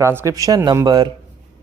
Transcription number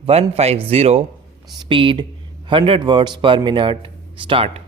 150, speed 100 words per minute, start.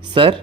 Sir,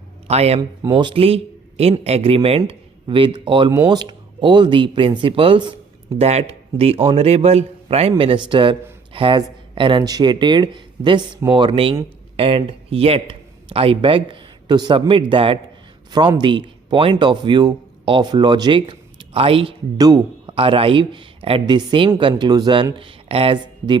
I am mostly in agreement with almost all the principles that the Honorable Prime Minister has enunciated this morning, and yet I beg to submit that from the point of view of logic, I do arrive at the same conclusion as the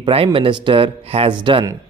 Prime Minister has done.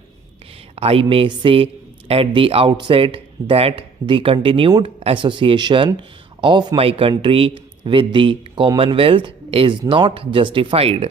I may say at the outset that the continued association of my country with the Commonwealth is not justified.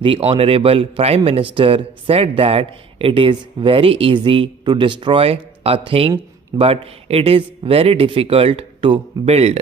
The Honorable Prime Minister said that it is very easy to destroy a thing, but it is very difficult to build.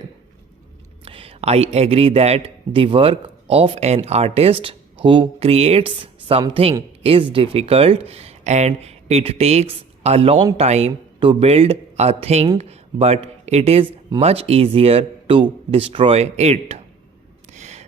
I agree that the work of an artist who creates something is difficult and it takes a long time to build a thing, but it is much easier to destroy it.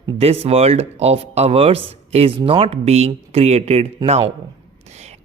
This world of ours is not being created now.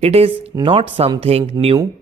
It is not something new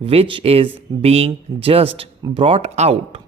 which is being just brought out.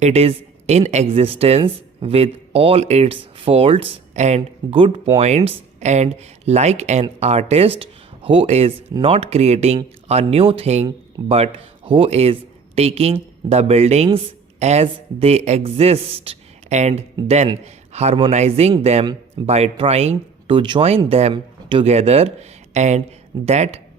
It is in existence with all its faults and good points, and like an artist who is not creating a new thing but who is taking the buildings as they exist and then harmonizing them by trying to join them together, and that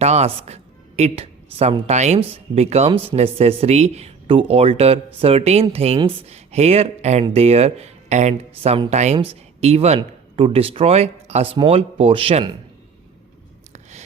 task it sometimes becomes necessary to alter certain things here and there, and sometimes even to destroy a small portion.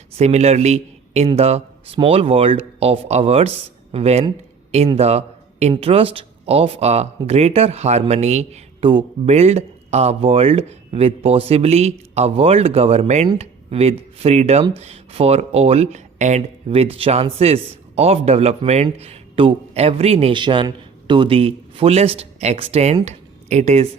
Similarly, in the small world of ours, when in the interest of a greater harmony to build a world with possibly a world government with freedom for all and with chances of development to every nation to the fullest extent, it is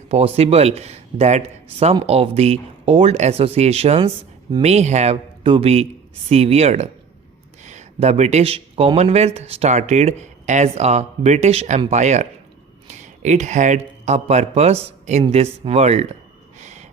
possible that some of the old associations may have to be severed. The British Commonwealth started as a British Empire. It had a purpose in this world.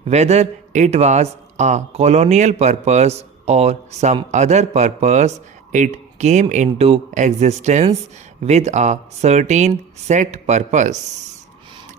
Whether it was a colonial purpose or some other purpose, it came into existence with a certain set purpose.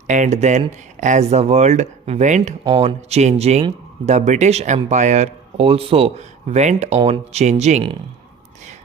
And then, as the world went on changing, the British Empire also went on changing.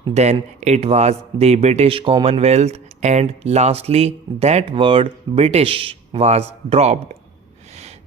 Then it was the British Commonwealth, and lastly that word British was dropped.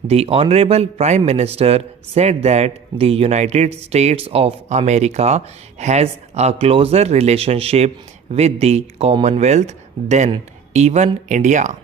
The Honorable Prime Minister said that the United States of America has a closer relationship with the Commonwealth than even India.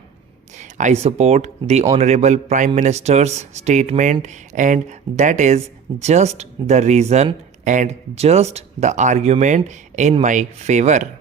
I support the Honorable Prime Minister's statement, and that is just the reason and just the argument in my favor.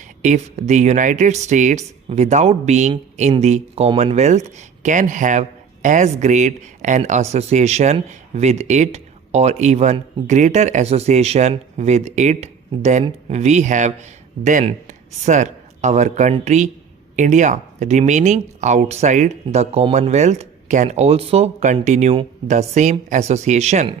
If the United States, without being in the Commonwealth, can have as great an association with it or even greater association with it than we have, then, sir, our country, India, remaining outside the Commonwealth, can also continue the same association.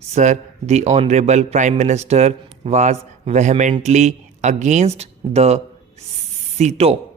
Sir, the Honorable Prime Minister was vehemently against the Sito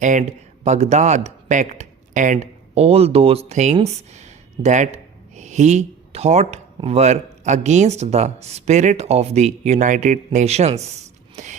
and Baghdad Pact and all those things that he thought were against the spirit of the United Nations.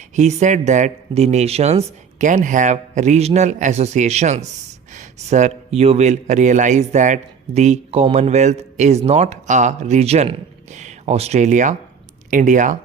He said that the nations can have regional associations. Sir, you will realize that the Commonwealth is not a region. Australia, India,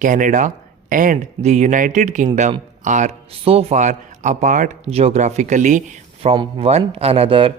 Canada, and the United Kingdom are so far apart geographically from one another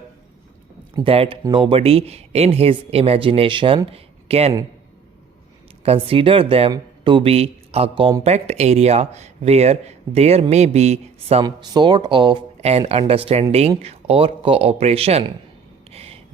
that nobody in his imagination can consider them to be a compact area where there may be some sort of an understanding or cooperation.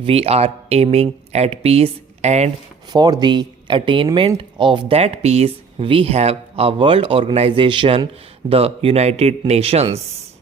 we are aiming at peace, and for the attainment of that peace, we have a world organization, the United Nations.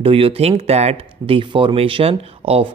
Do you think that the formation of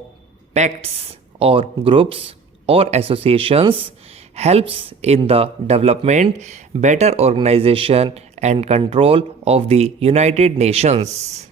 pacts or groups or associations helps in the development, better organization and control of the United Nations?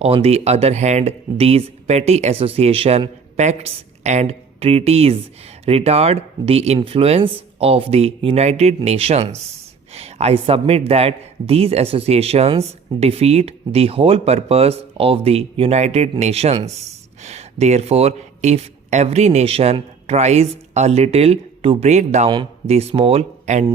On the other hand, these petty association, pacts and treaties retard the influence of the United Nations. I submit that these associations defeat the whole purpose of the United Nations. Therefore, if every nation tries a little to break down the small and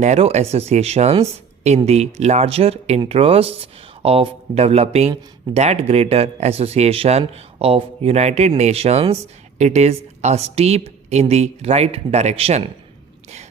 narrow associations in the larger interests of developing that greater association of United Nations, it is a step in the right direction.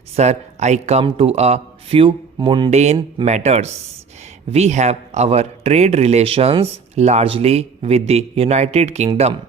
Sir, I come to a few mundane matters. We have our trade relations largely with the United Kingdom.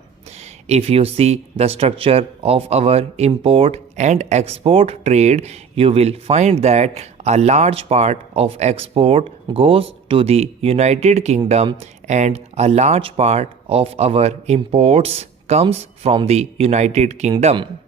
If you see the structure of our import and export trade, you will find that a large part of export goes to the United Kingdom and a large part of our imports comes from the United Kingdom.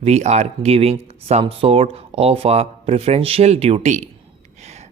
We are giving some sort of a preferential duty.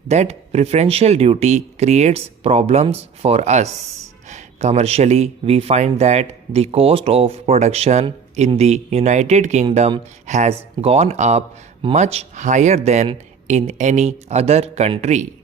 That preferential duty creates problems for us. Commercially, we find that the cost of production in the United Kingdom has gone up much higher than in any other country.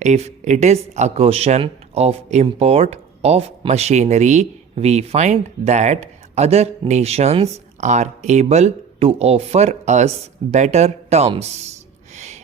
If it is a question of import of machinery, we find that other nations are able to offer us better terms.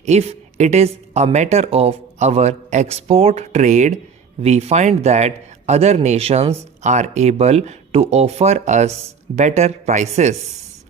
If it is a matter of our export trade, we find that other nations are able to offer us better prices.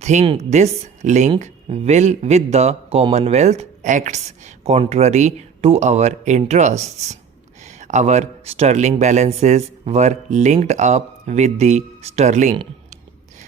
Think this link will with the Commonwealth acts contrary to our interests. Our sterling balances were linked up with the sterling.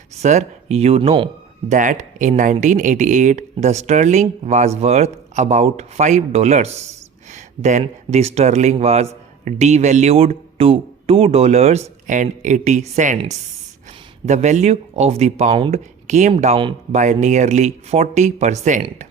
Sir, you know that in 1988 the sterling was worth about $5. Then the sterling was devalued to $2.80. The value of the pound came down by nearly 40%.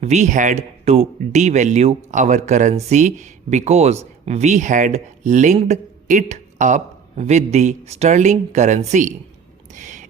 We had to devalue our currency because we had linked it up with the sterling currency.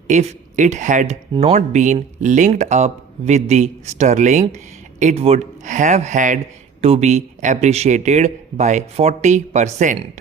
If it had not been linked up with the sterling, it would have had to be appreciated by 40%.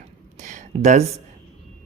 Thus,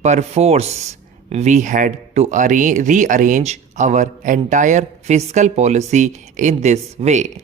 perforce, we had to rearrange our entire fiscal policy in this way.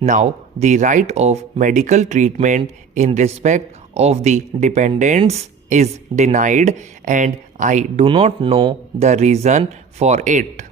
Now, the right of medical treatment in respect of the dependents is denied, and I do not know the reason for it.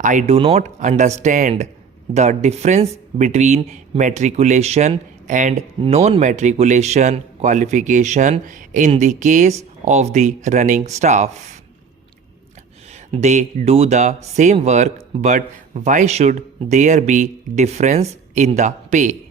I do not understand the difference between matriculation and non-matriculation qualification in the case of the running staff. They do the same work, but why should there be difference in the pay?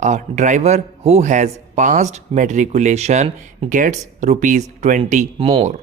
A driver who has passed matriculation gets rupees 20 more.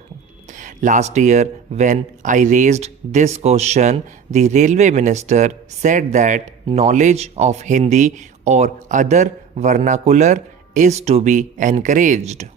Last year, when I raised this question, the railway minister said that knowledge of Hindi or other vernacular is to be encouraged.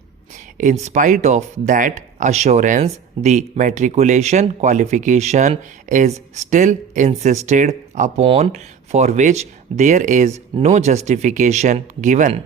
In spite of that assurance, the matriculation qualification is still insisted upon, for which there is no justification given.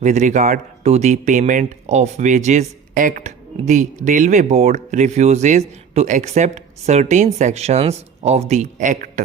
With regard to the Payment of Wages Act, the Railway Board refuses to accept certain sections of the Act.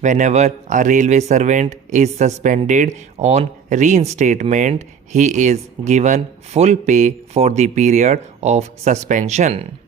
Whenever a railway servant is suspended on reinstatement, he is given full pay for the period of suspension.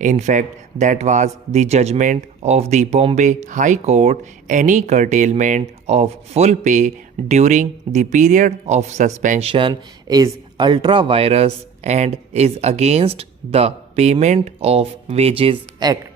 In fact, that was the judgment of the Bombay High Court. Any curtailment of full pay during the period of suspension is ultra-virus and is against the Payment of Wages Act.